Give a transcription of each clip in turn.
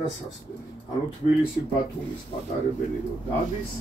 დასასვლელი. ანუ თბილისი ბათუმის მატარებელი რო დადის.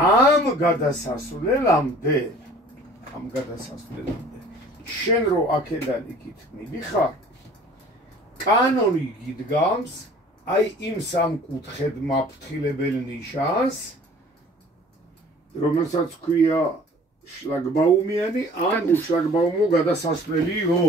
ამ გადასასვლელამდე შენ რო აქედან იქით მიდიხარ, კანონი გიდგამს აი იმ სამკუთხედ მაფრთხილებელ ნიშანს, რომელსაც ქვია შლაგბაუმიანი ან უშლაგბაუმო გადასასვლელიო.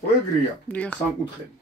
ხო ეგრეა სამკუთხედი.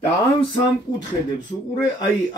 და ამ სამკუთხედებს უყურე აი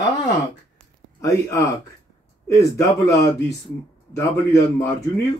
აქ ეს დაბლიდან მარჯვნივ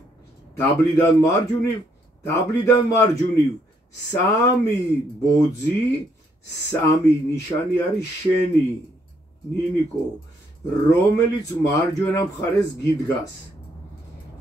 სამი ბოძი, სამი ნიშანი არის შენი, ნინიკო, რომელიც მარჯვენა მხარეს გიდგას.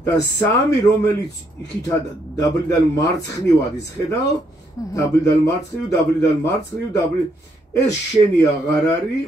და სამი, რომელიც იქითა დაბლიდან მარცხნივ ადის, ხედავ? დაბლიდან მარცხნივ, ეს შენი აღარ არის,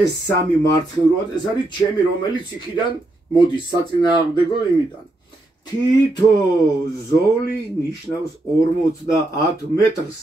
ეს სამი მარცხნივ რო არის, ეს არის ჩემი, რომელიც იქიდან მოდის საწინააღმდეგო იმიდან. თითო ზოლი ნიშნავს 50 მეტრს.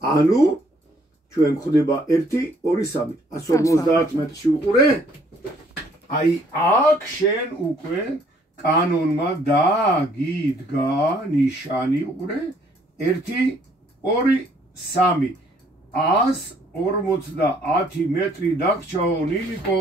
ანუ ჩვენ ხდება 1, 2, 3, 150 მეტრში უყურე? აი აქ შენ უკვე კანონმა დაგიდგა ნიშანი, უყურე? 1, 2, 3. 150 მეტრი დაგჭაო ნინიკო,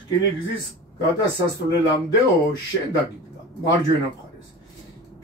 რკინიგზის გადასასვლელამდეო შენ დაგიდგა მარჯვენა მხარეს.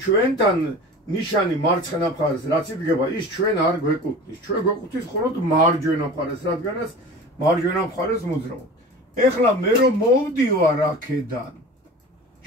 ჩვენთან ნიშანი მარცხენა მხარეს რაც იდგება, ის ჩვენ არ გვეკუთვნის. ჩვენ გვეკუთვნის მხოლოდ მარჯვენა მხარეს, რადგანაც მარჯვენა მხარეს მოძრაობ. ეხლა მე რომ მოვდივარ აქედან,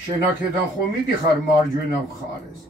შენ აქედან ხომ მიდიხარ მარჯვენა მხარეს,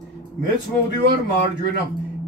მეც მოვდივარ მარჯვენა,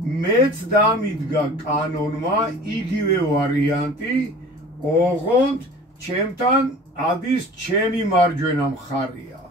მეც დამიდგა კანონმა იგივე ვარიანტი, ოღონდ ჩემთან ადის ჩემი მარჯვენა მხარია.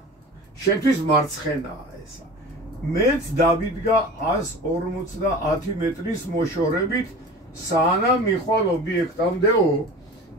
შენთვის მარცხენაა ესა. მეც დავიდგა 150 მეტრის მოშორებით, სანამ მიხვალ ობიექტამდეო.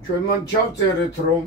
ჩვენ მან ჩავწერეთ, რომ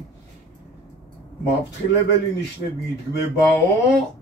მაფრთხილებელი ნიშნები იდგმებაო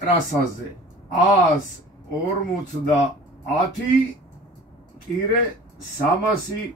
ტრასაზე 150-300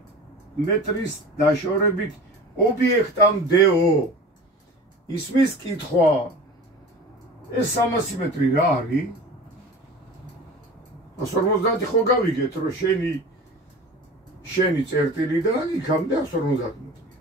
მეტრის დაშორებით ობიექტამდეო. ისმის კითხვა, ეს 300 მეტრი რა არის? 150 ხო გავიგეთ, რომ შენი წერტილიდან იქამდე 150 მეტრი.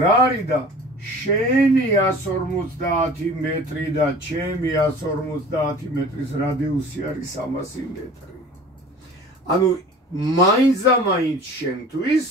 რა არის და შენი 150 მეტრი და ჩემი 150 მეტრის რადიუსი არის 300 მეტრი. ანუ მაინც და მაინც შენთვის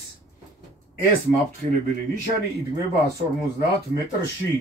ეს მაფრთხილებელი ნიშანი იდგმება 150 მეტრში.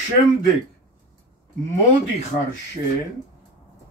შემდეგ მოდიხარ შენ,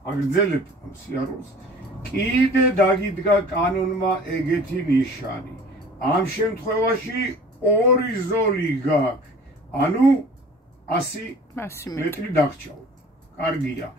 აგრძელებ ამ სიარულს, კიდე დაგიდგა კანონმა ეგეთი ნიშანი. ამ შემთხვევაში 2 ზოლი გაქვს, ანუ 100 მეტრი დაგჭაო. კარგია.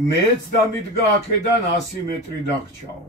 მეც დამიდგა აქედან 100 მეტრი დაგჭაო.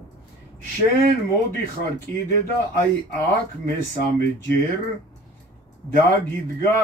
შენ მოდიხარ კიდე და აი აქ მესამე ჯერ დაგიდგა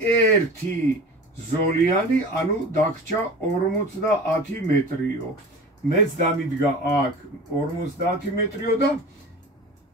1 ზოლიანი, ანუ დაგჭა 50 მეტრიო. მეც დამიდგა აქ 50 მეტრიო და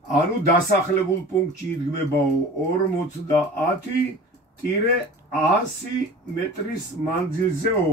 ანუ დასახლებულ პუნქტში იდგმებაო 50-100 მეტრის მანძილზეო.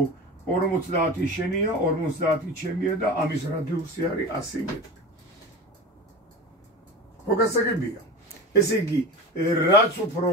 50 შენია, 50 ჩემია და ამის რადიუსი არის 100 მეტრი. ხო გასაგებია? ესე იგი, რაც უფრო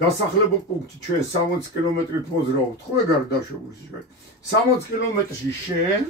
დასახლებულ პუნქტში ჩვენ 60 კილომეტრით მოძრაობთ, ხო ეგ არ დაშვებული ჩვენ. 60 კილომეტრში შენ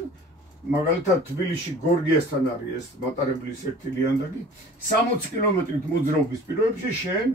მაგალითად თბილისში გორგიასთან არის ეს მატარებლის ერთი ლიანდაგი, 60 კილომეტრით მოძრაობის პირობებში შენ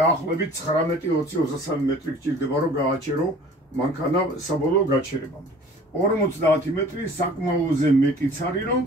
დაახლოებით 19-20-23 მეტრი გჭირდება რომ გააჩერო მანქანა საბოლოო გაჩერებამდე. 50 მეტრი საკმაოზე მეტიც არის რომ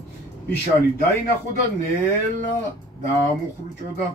ნიშანი დაინახო და ნელა დაამუხრუჭო და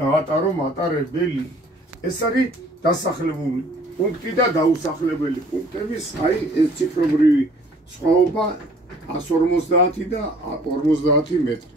გაატარო მატარებელი. ეს არის დასახლებული პუნქტი და დაუსახლებელი პუნქტების აი ეს ციფრობრივი სხვაობა 150 და 50 მეტრი.